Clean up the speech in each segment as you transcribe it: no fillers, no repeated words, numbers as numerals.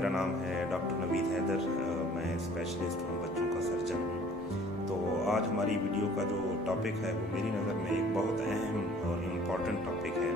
मेरा नाम है डॉक्टर नवीद हैदर। मैं स्पेशलिस्ट हूँ, बच्चों का सर्जन हूँ। तो आज हमारी वीडियो का जो टॉपिक है वो मेरी नज़र में एक बहुत अहम और इम्पॉर्टेंट टॉपिक है,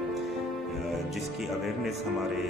जिसकी अवेयरनेस हमारे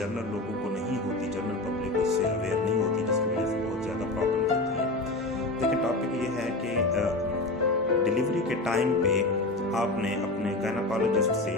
जनरल लोगों को नहीं होती, जनरल पब्लिक उससे अवेयर नहीं होती, जिसकी वजह से बहुत ज़्यादा प्रॉब्लम होती है। देखिए, टॉपिक ये है कि डिलीवरी के टाइम पे आपने अपने गायनेकोलॉजिस्ट से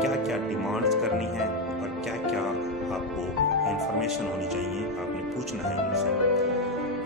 क्या क्या डिमांड्स करनी है और क्या क्या आपको इंफॉर्मेशन होनी चाहिए, आपने पूछना है उनसे।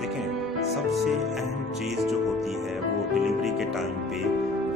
देखें, सबसे अहम चीज़ जो होती है वो डिलीवरी के टाइम पे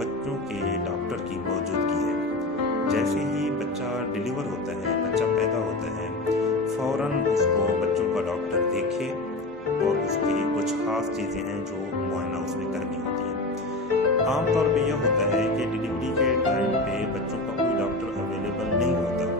बच्चों के डॉक्टर की मौजूदगी है। जैसे ही बच्चा डिलीवर होता है, बच्चा पैदा होता है, फ़ौरन उसको बच्चों का डॉक्टर देखे और उसकी कुछ ख़ास चीज़ें हैं जो मुआयना उसमें करनी होती है। आमतौर पे यह होता है कि डिलीवरी के टाइम पे बच्चों का कोई डॉक्टर अवेलेबल नहीं होता।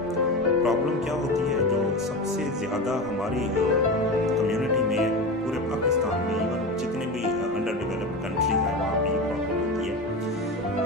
प्रॉब्लम क्या होती है, जो सबसे ज़्यादा हमारी कम्युनिटी में, पूरे पाकिस्तान में, इवन जितने भी अंडर डेवलप्ड कंट्रीज हैं वहाँ पे ये प्रॉब्लम होती है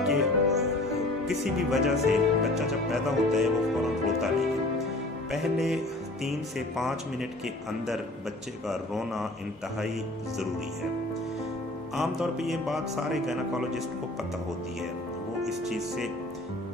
कि किसी भी वजह से बच्चा जब पैदा होता है वो फ़ौरन रोता नहीं है। पहले 3 से 5 मिनट के अंदर बच्चे का रोना इंतहाई ज़रूरी है। आमतौर पे ये बात सारे गायनेकोलॉजिस्ट को पता होती है, वो इस चीज़ से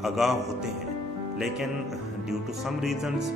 आगाह होते हैं, लेकिन ड्यू टू सम रीजंस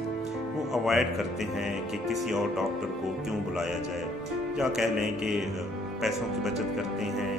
वो अवॉइड करते हैं कि किसी और डॉक्टर को क्यों बुलाया जाए, या कह लें कि पैसों की बचत करते हैं,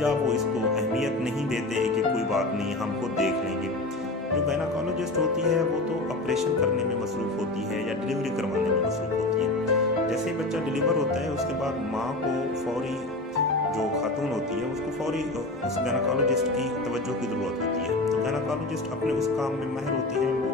या वो इसको अहमियत नहीं देते कि कोई बात नहीं, हम खुद देख लेंगे। जो गायनेकोलॉजिस्ट होती है वो तो ऑपरेशन करने में मसरूफ़ होती है या डिलीवरी करवाने में मसरूफ़ होती है। जैसे ही बच्चा डिलीवर होता है उसके बाद माँ को फौरी, जो खातून होती है उसको फौरी उस गायनेकोलॉजिस्ट की तवज्जो की ज़रूरत होती है। तो गायनेकोलॉजिस्ट अपने उस काम में माहिर होती है, वो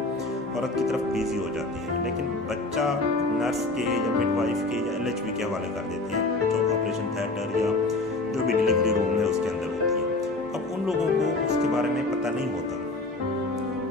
औरत की तरफ बिजी हो जाती है, लेकिन बच्चा नर्स के या मिडवाइफ के या LHV के हवाले कर देते हैं, जो ऑपरेशन थिएटर या जो भी डिलीवरी रूम है उसके अंदर होती है। अब उन लोगों को उसके बारे में पता नहीं होता।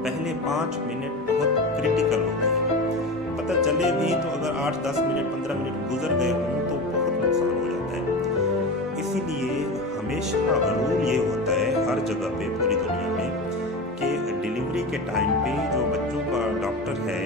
पहले 5 मिनट बहुत क्रिटिकल होते हैं। पता चले भी तो अगर 8-10 मिनट 15 मिनट गुजर गए हों तो बहुत नुकसान हो जाता है। इसीलिए हमेशा रूल ये होता है हर जगह पे, पूरी दुनिया में, कि डिलीवरी के टाइम पे जो बच्चों का डॉक्टर है,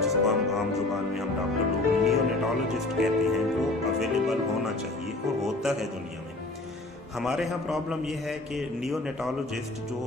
जिसको हम आम जुबान में हम डॉक्टर लोग नियोनेटोलॉजिस्ट कहते हैं, वो अवेलेबल होना चाहिए और होता है दुनिया में। हमारे यहाँ प्रॉब्लम ये है कि नियोनेटोलॉजिस्ट जो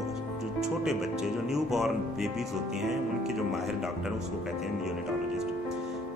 छोटे बच्चे, जो न्यू बॉर्न बेबीज़ होती हैं, उनके जो माहिर डॉक्टर हैं उसको कहते हैं नियोनेटोलॉजिस्ट।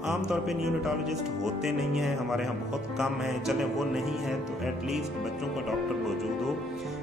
आमतौर पे नियोनेटोलॉजिस्ट होते नहीं हैं, हमारे यहाँ बहुत कम हैं। चले वो नहीं है तो एटलीस्ट बच्चों का डॉक्टर मौजूद हो,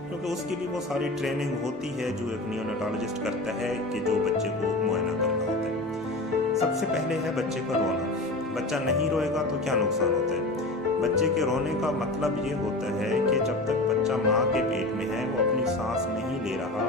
क्योंकि उसकी भी वो सारी ट्रेनिंग होती है जो एक नियोनेटोलॉजिस्ट करता है कि जो बच्चे को मुआयना करना होता है। सबसे पहले है बच्चे का रोना। बच्चा नहीं रोएगा तो क्या नुकसान होता है? बच्चे के रोने का मतलब ये होता है कि जब तक बच्चा माँ के पेट में है वो अपनी सांस नहीं ले रहा,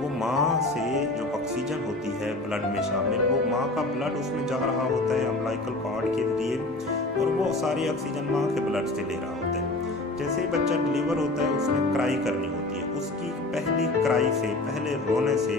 वो माँ से जो ऑक्सीजन होती है ब्लड में शामिल, वो माँ का ब्लड उसमें जा रहा होता है अम्बिलिकल कॉर्ड के जरिए, और वो सारी ऑक्सीजन माँ के ब्लड से ले रहा होता है। जैसे ही बच्चा डिलीवर होता है उसने क्राई करनी होती है। उसकी पहली क्राई से, पहले रोने से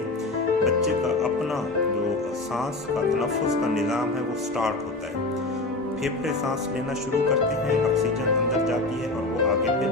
बच्चे का अपना जो सांस का तनफ्फुस का निज़ाम है वो स्टार्ट होता है। फेफड़े सांस लेना शुरू करते हैं, ऑक्सीजन अंदर जाती है और वो आगे फिर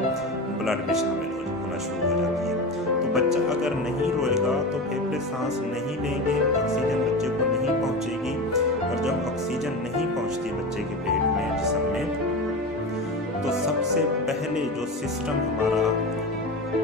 ब्लड में शामिल होना शुरू हो जाती है। तो बच्चा अगर नहीं रोएगा तो फेफड़े सांस नहीं लेंगे, ऑक्सीजन बच्चे को नहीं पहुंचेगी, और जब ऑक्सीजन नहीं पहुंचती बच्चे के पेट में, जिस्म में, तो सबसे पहले जो सिस्टम हमारा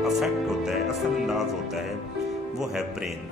अफेक्ट होता है, असरअंदाज होता है, वो है ब्रेन।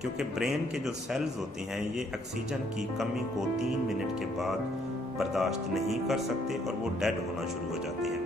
क्योंकि ब्रेन के जो सेल्स होती हैं ये ऑक्सीजन की कमी को 3 मिनट के बाद बर्दाश्त नहीं कर सकते और वो डेड होना शुरू हो जाते हैं।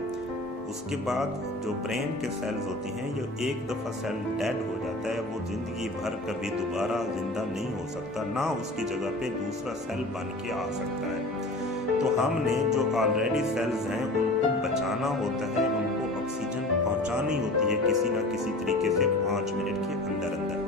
उसके बाद जो ब्रेन के सेल्स होते हैं, ये एक दफ़ा सेल डेड हो जाता है, वो ज़िंदगी भर कभी दोबारा ज़िंदा नहीं हो सकता, ना उसकी जगह पे दूसरा सेल बन के आ सकता है। तो हमने जो ऑलरेडी सेल्स हैं उनको बचाना होता है, उनको ऑक्सीजन पहुंचानी होती है किसी ना किसी तरीके से 5 मिनट के अंदर अंदर।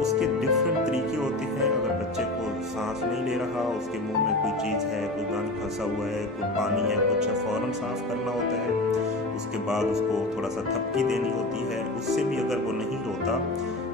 उसके डिफरेंट तरीके होते हैं। अगर बच्चे को सांस नहीं ले रहा, उसके मुंह में कोई चीज़ है, कोई गंद फंसा हुआ है, कोई पानी है, कुछ है, फ़ौरन साफ़ करना होता है। उसके बाद उसको थोड़ा सा थपकी देनी होती है। उससे भी अगर वो नहीं रोता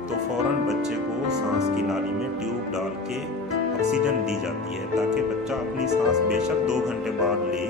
तो फ़ौरन बच्चे को सांस की नाली में ट्यूब डाल के ऑक्सीजन दी जाती है, ताकि बच्चा अपनी सांस बेशक 2 घंटे बाद ले,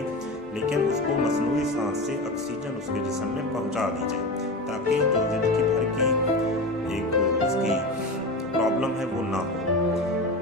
लेकिन उसको मसनूई सांस से ऑक्सीजन उसके जिस्म में पहुंचा दी जाए, ताकि जो ज़िंदगी भर की एक उसकी प्रॉब्लम है वो ना हो।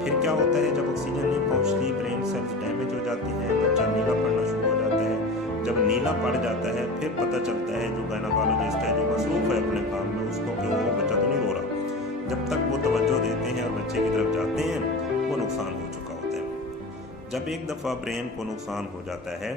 फिर क्या होता है, जब ऑक्सीजन नहीं पहुंचती ब्रेन सेल्स डैमेज हो जाते हैं, बच्चा नीला पड़ना शुरू हो जाता है। जब नीला पड़ जाता है फिर पता चलता है जो गायनोकोलॉजिस्ट है, जो मसरूफ़ है अपने काम में, उसको कि वो बच्चा तो नहीं रो रहा। जब तक वो तवज्जो देते हैं और बच्चे की तरफ जाते हैं, वो नुकसान हो चुका होता है। जब एक दफ़ा ब्रेन को नुकसान हो जाता है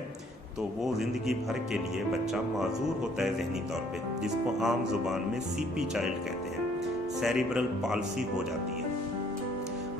तो वो ज़िंदगी भर के लिए बच्चा माजूर होता है जहनी तौर पे, जिसको आम ज़ुबान में सीपी चाइल्ड कहते हैं। सेरिब्रल पाल्सी हो जाती है।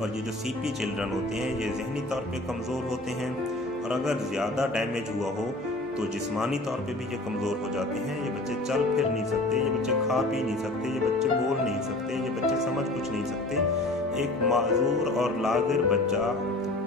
और ये जो सीपी चिल्ड्रन होते हैं ये जहनी तौर पे कमज़ोर होते हैं, और अगर ज़्यादा डैमेज हुआ हो तो जिस्मानी तौर पे भी ये कमज़ोर हो जाते हैं। ये बच्चे चल फिर नहीं सकते, ये बच्चे खा पी नहीं सकते, ये बच्चे बोल नहीं सकते, ये बच्चे समझ कुछ नहीं सकते। एक माजूर और लागिर बच्चा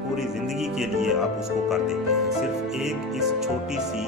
पूरी ज़िंदगी के लिए आप उसको कर देते हैं, सिर्फ एक इस छोटी सी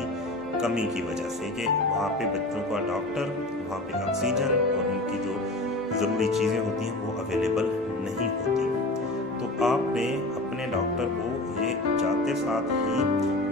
कमी की वजह से कि वहाँ पे बच्चों का डॉक्टर, वहाँ पे ऑक्सीजन और उनकी जो ज़रूरी चीज़ें होती हैं वो अवेलेबल नहीं होती। तो आपने अपने डॉक्टर को ये जाते साथ ही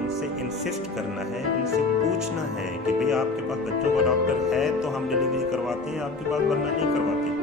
उनसे इंसिस्ट करना है, उनसे पूछना है कि भाई आपके पास बच्चों का डॉक्टर है तो हम डिलीवरी करवाते हैं, आपके पास वरना नहीं करवाते।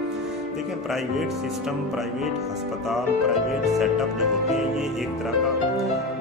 देखिए, प्राइवेट सिस्टम, प्राइवेट अस्पताल, प्राइवेट सेटअप जो होते हैं ये एक तरह का,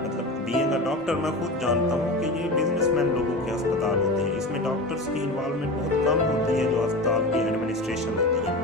मतलब बीइंग अ डॉक्टर मैं खुद जानता हूँ कि ये बिजनेसमैन लोगों के अस्पताल होते हैं। इसमें डॉक्टर्स की इन्वॉल्वमेंट बहुत कम होती है। जो अस्पताल की एडमिनिस्ट्रेशन होती है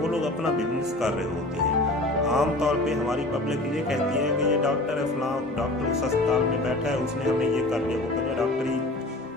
वो लोग अपना बिजनेस कर रहे होते हैं। आम तौर पे हमारी पब्लिक ये कहती है कि ये डॉक्टर है, फलां डॉक्टर उस अस्पताल में बैठा है, उसने हमें ये कर लिया, वो कर लिया, डॉक्टर ही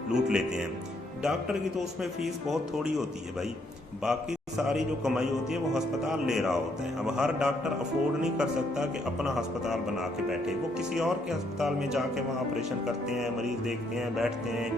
लूट लेते हैं। डॉक्टर की तो उसमें फीस बहुत थोड़ी होती है भाई, बाकी सारी जो कमाई होती है वो अस्पताल ले रहा होता है। अब हर डॉक्टर अफोर्ड नहीं कर सकता कि अपना अस्पताल बना के बैठे, वो किसी और के अस्पताल में जाके वहाँ ऑपरेशन करते हैं, मरीज देखते हैं, बैठते हैं।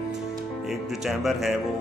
एक जो चैम्बर है वो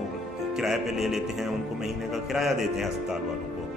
किराए पे ले लेते हैं, उनको महीने का किराया देते हैं अस्पताल वालों को।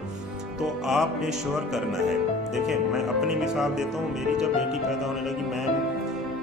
तो आपने श्योर करना है। देखिए, मैं अपनी मिसाल देता हूँ। मेरी जब बेटी पैदा होने लगी, मैं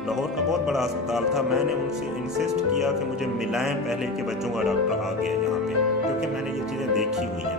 लाहौर का बहुत बड़ा अस्पताल था, मैंने उनसे इंसिस्ट किया कि मुझे मिलाएं पहले कि बच्चों का डॉक्टर आ गया यहाँ पे, क्योंकि मैंने ये चीज़ें देखी हुई हैं।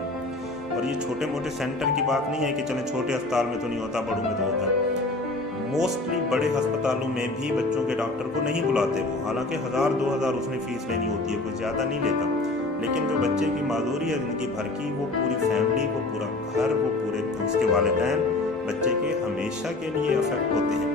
और ये छोटे मोटे सेंटर की बात नहीं है कि चलें छोटे अस्पताल में तो नहीं होता, बड़ों में तो होता है। मोस्टली बड़े अस्पतालों में भी बच्चों के डॉक्टर को नहीं बुलाते वो, हालांकि 1000-2000 उसने फीस लेनी होती है, कोई ज़्यादा नहीं लेता। लेकिन जो बच्चे की माजूरी है ज़िंदगी भर की, वो पूरी फैमिली, वो पूरा घर, वो पूरे उसके वालिदैन बच्चे के हमेशा के लिए अफेक्ट होते हैं।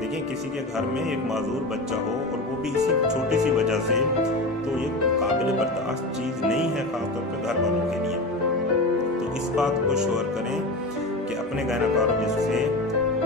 देखिए, किसी के घर में एक माजूर बच्चा हो और वो भी इसी छोटी सी वजह से, तो ये काबिल बर्दाश्त चीज़ नहीं है, खासतौर पर घर वालों के लिए। तो इस बात को श्योर करें कि अपने गायनोकोलॉजिस्ट से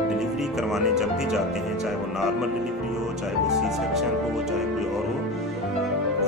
डिलीवरी करवाने जब भी जाते हैं, चाहे वो नॉर्मल डिलीवरी हो, चाहे वो सी सेक्शन हो, चाहे कोई और हो,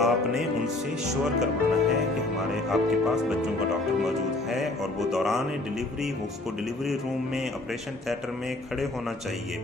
आपने उनसे श्योर करवाना है कि आपके पास बच्चों का डॉक्टर मौजूद है। और वो दौरान डिलीवरी उसको डिलीवरी रूम में, ऑपरेशन थिएटर में खड़े होना चाहिए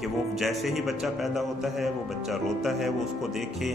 कि वो जैसे ही बच्चा पैदा होता है, वो बच्चा रोता है, वो उसको देखे,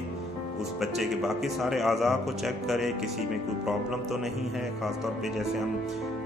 उस बच्चे के बाकी सारे आज़ा को चेक करे, किसी में कोई प्रॉब्लम तो नहीं है। ख़ासतौर पे जैसे हम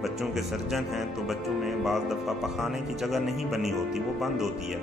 बच्चों के सर्जन हैं तो बच्चों में बाज़ दफ़ा पखाने की जगह नहीं बनी होती, वो बंद होती है,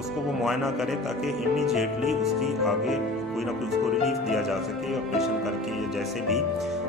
उसको वो मुआयना करे ताकि इमीडिएटली उसकी आगे कोई ना कोई उसको रिलीफ दिया जा सके ऑपरेशन करके या जैसे भी।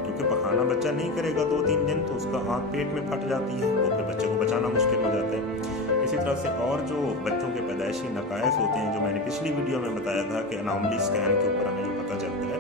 क्योंकि पखाना बच्चा नहीं करेगा 2-3 दिन तो उसका आँख पेट में फट जाती है, वो फिर बच्चे को बचाना मुश्किल हो जाता है। इसी तरह से और जो बच्चों के पैदाइशी नकायस होते हैं, जो मैंने पिछली वीडियो में बताया था कि अनॉमली स्कैन के ऊपर हमें जो पता चलता है,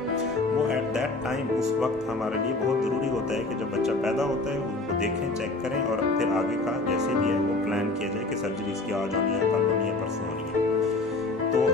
वो एट दैट टाइम, उस वक्त हमारे लिए बहुत ज़रूरी होता है कि जब बच्चा पैदा होता है उनको देखें, चेक करें और फिर आगे का जैसे भी है वो प्लान किया जाए कि सर्जरी इसकी आज होनी है, कल होनी है, परसों होनी है। तो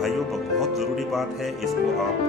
भाइयों, बहुत ज़रूरी बात है, इसको आप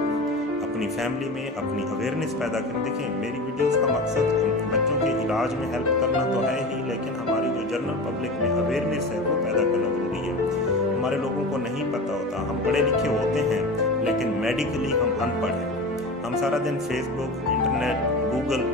अपनी फैमिली में अपनी अवेयरनेस पैदा करें। देखिए, मेरी वीडियोस का मकसद बच्चों के इलाज में हेल्प करना तो है ही, लेकिन हमारी जो जनरल पब्लिक में अवेयरनेस है वो पैदा करना ज़रूरी है। हमारे लोगों को नहीं पता होता, हम पढ़े लिखे होते हैं लेकिन मेडिकली हम अनपढ़ हैं। हम सारा दिन फेसबुक, इंटरनेट, गूगल,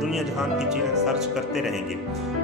दुनिया जहान की चीज़ें सर्च करते रहेंगे,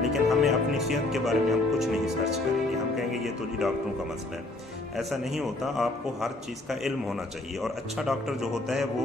लेकिन हमें अपनी सेहत के बारे में हम कुछ नहीं सर्च करेंगे। हम कहेंगे ये तो जी डॉक्टरों का मसला है। ऐसा नहीं होता, आपको हर चीज़ का इल्म होना चाहिए। और अच्छा डॉक्टर जो होता है वो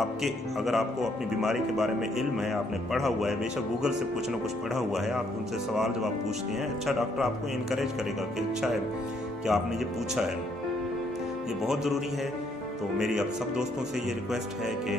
आपके, अगर आपको अपनी बीमारी के बारे में इल्म है, आपने पढ़ा हुआ है, बेशक गूगल से कुछ ना कुछ पढ़ा हुआ है, आप उनसे सवाल जवाब पूछते हैं, अच्छा डॉक्टर आपको इनकरेज करेगा कि अच्छा है कि आपने ये पूछा है, ये बहुत ज़रूरी है। तो मेरी अब सब दोस्तों से ये रिक्वेस्ट है कि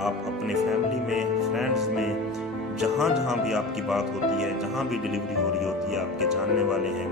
आप अपने फैमिली में, फ्रेंड्स में, जहाँ जहाँ भी आपकी बात होती है, जहाँ भी डिलीवरी हो रही होती है, आपके जानने वाले हैं,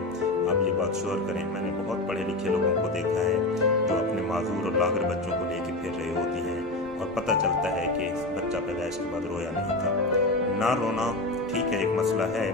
आप ये बात श्योर करें। मैंने बहुत पढ़े लिखे लोगों को देखा है जो अपने माजूर और लागर बच्चों को लेके फिर रहे होते हैं और पता चलता है कि बच्चा पैदाइश के बाद रोया नहीं था। ना रोना ठीक है, एक मसला है,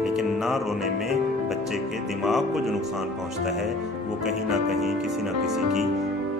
लेकिन ना रोने में बच्चे के दिमाग को जो नुकसान पहुंचता है वो कहीं ना कहीं किसी न किसी की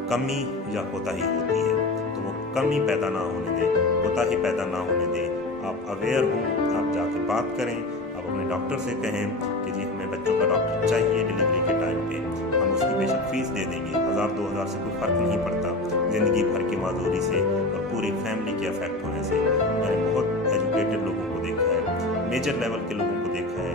कमी या कोताही होती है। तो वो कमी पैदा ना होने दें, कोताही पैदा ना होने दें। आप अवेयर हों, आप जाके बात करें, आप अपने डॉक्टर से कहें कि जी हमें बच्चों का डॉक्टर चाहिए डिलीवरी के टाइम पे, हम उसकी बेशक फ़ीस दे देंगे, 1000-2000 से कोई फ़र्क नहीं पड़ता ज़िंदगी भर की माजूरी से और पूरी फैमिली के अफेक्ट होने से। मैंने बहुत एजुकेटेड लोगों को देखा है, मेजर लेवल के लोगों को देखा है,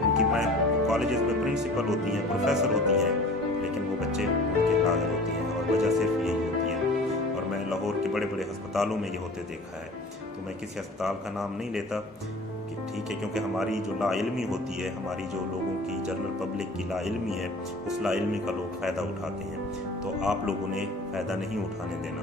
उनकी मैं कॉलेजेस में प्रिंसिपल होती हैं, प्रोफेसर होती हैं, लेकिन वो बच्चे उनके हाजिर होती हैं और वजह सिर्फ यही होती है। और मैं लाहौर के बड़े बड़े अस्पतालों में ये होते देखा है। तो मैं किसी अस्पताल का नाम नहीं लेता कि ठीक है, क्योंकि हमारी जो लाइल्मी होती है, हमारी जो लोगों की जनरल पब्लिक की लाइल्मी है, उस लाइल्मी का लोग फ़ायदा उठाते हैं। तो आप लोगों ने फ़ायदा नहीं उठाने देना,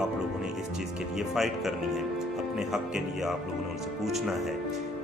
आप लोगों ने इस चीज़ के लिए फ़ाइट करनी है, अपने हक़ के लिए आप लोगों ने उनसे पूछना है।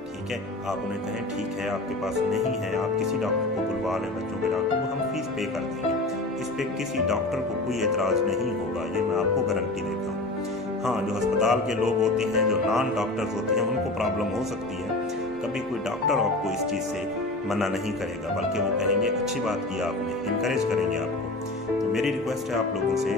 ठीक है, आप उन्हें कहें ठीक है आपके पास नहीं है, आप किसी डॉक्टर को बुलवा लें, बच्चों के डॉक्टर को, हम फ़ीस पे कर देंगे। इस पे किसी डॉक्टर को कोई एतराज़ नहीं होगा, ये मैं आपको गारंटी देता हूँ। हाँ, जो अस्पताल के लोग होते हैं, जो नॉन डॉक्टर्स होते हैं, उनको प्रॉब्लम हो सकती है। कभी कोई डॉक्टर आपको इस चीज़ से मना नहीं करेगा, बल्कि वो कहेंगे अच्छी बात की आपने, इनकरेज करेंगे आपको। तो मेरी रिक्वेस्ट है आप लोगों से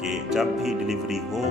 कि जब भी डिलीवरी हो,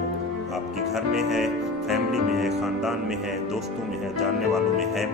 आपके घर में है, फैमिली में है, ख़ानदान में है, दोस्तों में है, जानने वालों में है,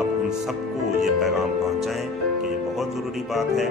आप उन सबको ये पैगाम पहुंचाएं कि ये बहुत ज़रूरी बात है।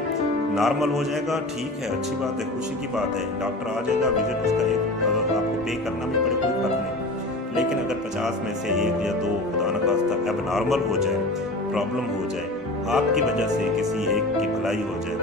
नॉर्मल हो जाएगा, ठीक है, अच्छी बात है, खुशी की बात है, डॉक्टर आ जाएगा, विजिट उसका एक आपको पे करना भी पड़े, कोई फ़र्क नहीं। लेकिन अगर 50 में से 1 या 2 खुदा न खास्ता अब नॉर्मल हो जाए, प्रॉब्लम हो जाए, आपकी वजह से किसी एक की भलाई हो जाए,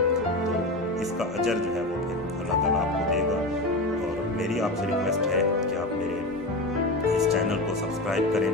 तो इसका अजर जो है वो फिर अल्लाह ताला आपको देगा। और मेरी आपसे रिक्वेस्ट है कि आप मेरे इस चैनल को सब्सक्राइब करें,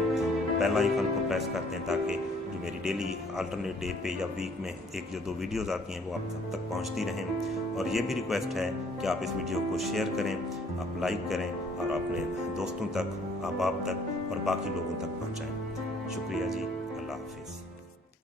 बेल आइकन को प्रेस कर दें, ताकि जो मेरी डेली अल्टरनेट डे पे या वीक में 1 या 2 वीडियोज़ आती हैं वो आप सब तक पहुंचती रहें। और ये भी रिक्वेस्ट है कि आप इस वीडियो को शेयर करें, आप लाइक करें और अपने दोस्तों तक, अहबाब तक और बाकी लोगों तक पहुंचाएं। शुक्रिया जी, अल्लाह हाफिज़।